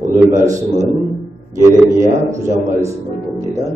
오늘 말씀은 예레미야 9장 말씀을 봅니다.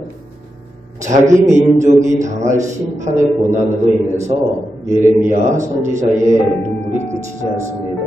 자기 민족이 당할 심판의 고난으로 인해서 예레미야 선지자의 눈물이 그치지 않습니다.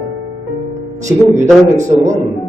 지금 유다 백성은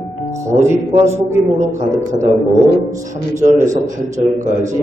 거짓과 속임으로 가득하다고 3절에서 8절까지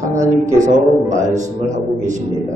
하나님께서 말씀을 하고 계십니다.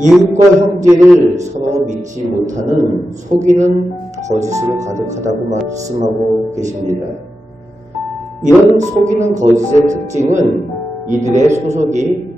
이웃과 형제를 서로 믿지 못하는 속이는 거짓으로 가득하다고 말씀하고 계십니다. 이런 속이는 거짓의 특징은 이들의 소속이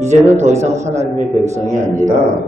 이제는 더 이상 하나님의 백성이 아니라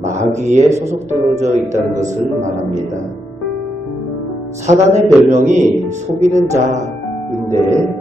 마귀에 소속되어져 있다는 것을 말합니다. 사단의 별명이 속이는 자인데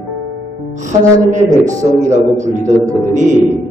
하나님의 백성이라고 불리던 그들이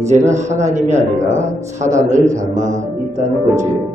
이제는 하나님이 아니라 사단을 닮아 있다는 거죠.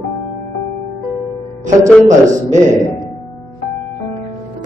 8절 말씀에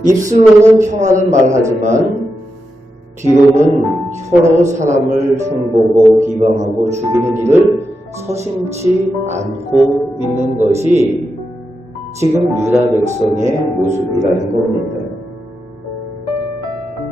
입술로는 평안을 말하지만 뒤로는 혀로 사람을 흉보고 비방하고 죽이는 일을 서심치 않고 있는 것이 지금 유다 백성의 모습이라는 겁니다.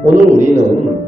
오늘 우리는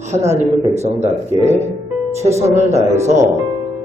하나님의 백성답게 최선을 다해서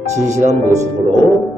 진실한 모습으로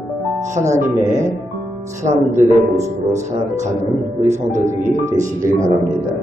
하나님의 사람들의 모습으로 살아가는 우리 성도들이 되시길 바랍니다.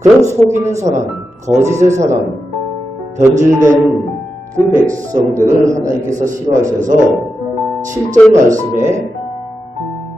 그런 속이는 사람, 거짓의 사람, 변질된 그 백성들을 하나님께서 싫어하셔서 7절 말씀에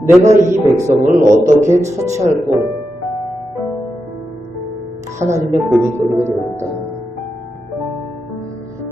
내가 이 백성을 어떻게 처치할꼬 하나님의 고민거리가 되었다.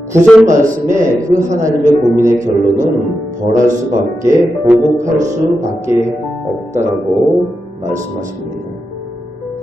9절 말씀에 그 하나님의 고민의 결론은 벌할 수밖에 보복할 수밖에 없다라고 말씀하십니다.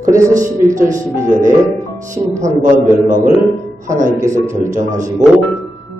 그래서 11절 12절에 심판과 멸망을 하나님께서 결정하시고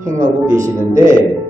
행하고 계시는데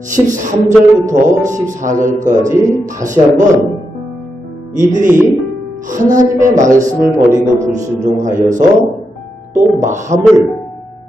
13절부터 14절까지 다시 한번 이들이 하나님의 말씀을 버리고 불순종하여서 또 마음을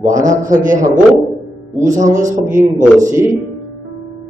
완악하게 하고 우상을 섬긴 것이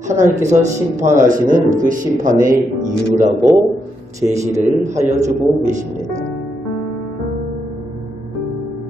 하나님께서 심판하시는 그 심판의 이유라고 제시를 하여 주고 계십니다.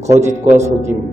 거짓과 속임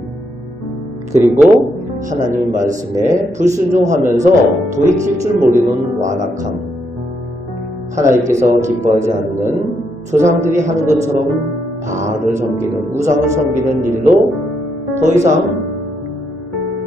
그리고 하나님의 말씀에 불순종하면서 돌이킬 줄 모르는 완악함, 하나님께서 기뻐하지 않는 조상들이 하는 것처럼 바알을 섬기는 우상을 섬기는 일로 더 이상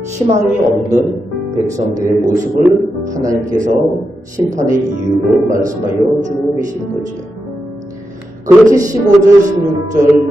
희망이 없는 백성들의 모습을 하나님께서 심판의 이유로 말씀하여 주고 계시는 거죠. 그렇게 15절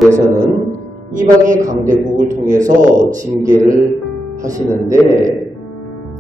16절에서는 이방의 강대국을 통해서 징계를 하시는데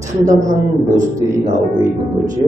참담한 모습들이 나오고 있는 거죠.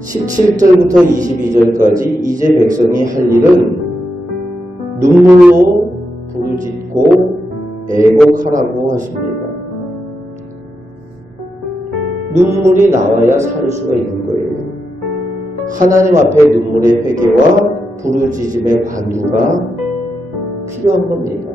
17절부터 22절까지 이제 백성이 할 일은 눈물로 부르짖고 애곡하라고 하십니다. 눈물이 나와야 살 수가 있는 거예요. 하나님 앞에 눈물의 회개와 부르짖음의 간구가 필요한 겁니다.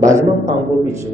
마지막 방법이죠.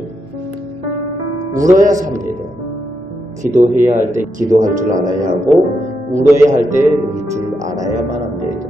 울어야 삽니다. 기도해야 할 때 기도할 줄 알아야 하고 울어야 할 때 울 줄 알아야만 합니다.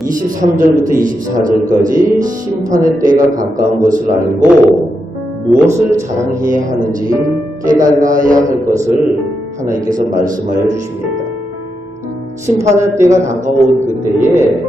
23절부터 24절까지 심판의 때가 가까운 것을 알고 무엇을 자랑해야 하는지 깨달아야 할 것을 하나님께서 말씀하여 주십니다. 심판의 때가 다가온 그때에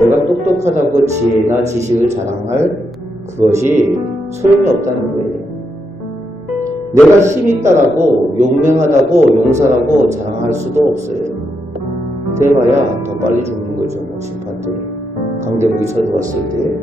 내가 똑똑하다고 지혜나 지식을 자랑할 그것이 소용이 없다는 거예요. 내가 힘있다라고 용맹하다고 용사라고 자랑할 수도 없어요. 그래봐야 더 빨리 죽는 거죠. 심판 때 강대국이 쳐들어왔을 때.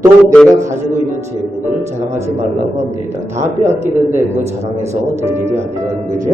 또 내가 가지고 있는 재물을 자랑하지 말라고 합니다. 다 빼앗기는데 그거 자랑해서 될 일이 아니라는 거죠.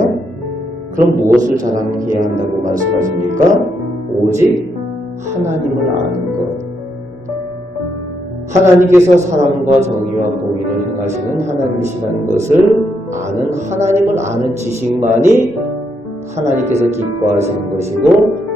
그럼 무엇을 자랑해야 한다고 말씀하십니까? 오직 하나님을 아는 것. 하나님께서 사랑과 정의와 공의를 행하시는 하나님이시라는 것을 아는 하나님을 아는 지식만이 하나님께서 기뻐하시는 것이고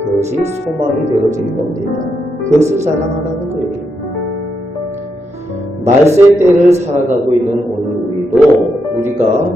그것이 소망이 되어지는 겁니다. 그것을 자랑하라는 거예요. 말세 때를 살아가고 있는 오늘 우리도 우리가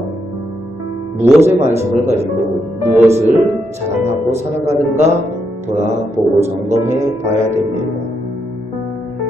무엇에 관심을 가지고 무엇을 자랑하고 살아가는가 돌아보고 점검해 봐야 됩니다.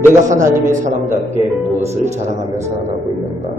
내가 하나님의 사람답게 무엇을 자랑하며 살아가고 있는가?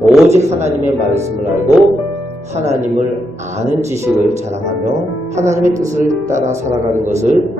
오직 하나님의 말씀을 알고 하나님을 아는 지식을 자랑하며 하나님의 뜻을 따라 살아가는 것을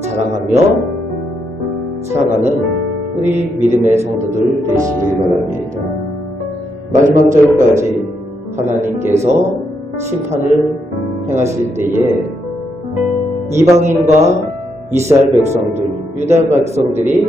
자랑하며 살아가는 우리 믿음의 성도들 되시길 바랍니다. 마지막 절까지 하나님께서 심판을 행하실 때에 이방인과 이스라엘 백성들, 유다 백성들이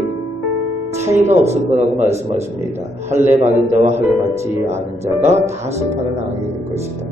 차이가 없을 거라고 말씀하십니다. 할례 받은 자와 할례 받지 않은 자가 다 심판을 당하게 될 것이다.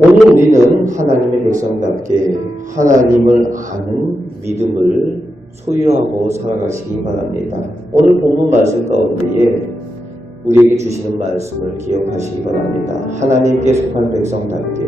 오늘 우리는 하나님의 백성답게 하나님을 아는 믿음을 소유하고 살아가시기 바랍니다. 오늘 본문 말씀 가운데에 우리에게 주시는 말씀을 기억하시기 바랍니다. 하나님께 속한 백성답게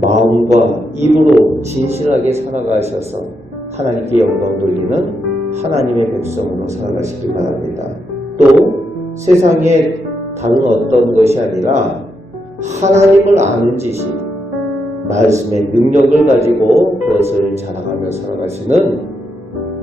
마음과 입으로 진실하게 살아가셔서 하나님께 영광 돌리는 하나님의 백성으로 살아가시기 바랍니다. 또 세상에 다른 어떤 것이 아니라 하나님을 아는 지식, 말씀의 능력을 가지고 그것을 자랑하며 살아가시는,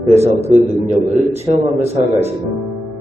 그래서 그 능력을 체험하며 살아가시는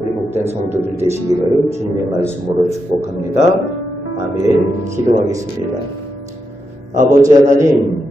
우리 복된 성도들 되시기를 주님의 말씀으로 축복합니다. 아멘. 기도하겠습니다. 아버지 하나님,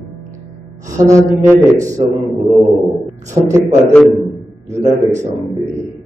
하나님의 백성으로 선택받은 유다 백성들이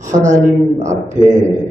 하나님 앞에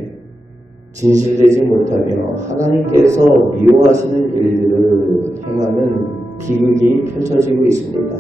진실되지 못하며 하나님께서 미워하시는 일들을 행하는 비극이 펼쳐지고 있습니다.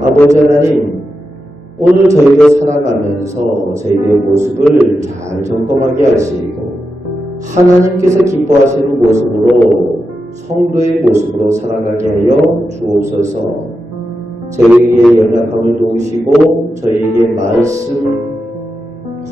아버지 하나님, 오늘 저희가 살아가면서 저희의 모습을 잘 점검하게 하시고 하나님께서 기뻐하시는 모습으로 성도의 모습으로 살아가게 하여 주옵소서. 저희에게 연약함을 도우시고 저희에게 말씀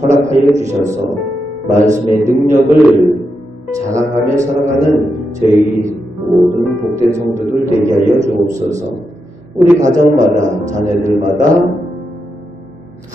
허락하여 주셔서 말씀의 능력을 자랑하며 살아가는 저희 모든 복된 성도들 되게 하여 주옵소서. 우리 가정마다 자녀들마다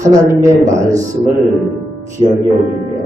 하나님의 말씀을 귀하게 여기며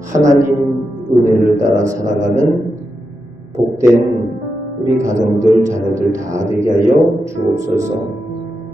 하나님 은혜를 따라 살아가는 복된 우리 가정들 자녀들 다 되게 하여 주옵소서.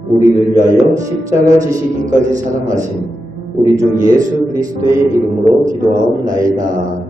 우리를 위하여 십자가 지시기까지 사랑하신 우리 주 예수 그리스도의 이름으로 기도하옵나이다.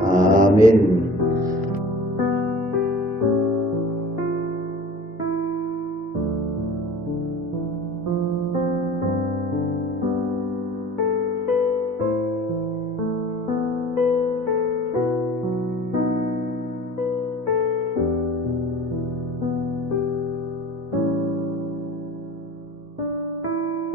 아멘.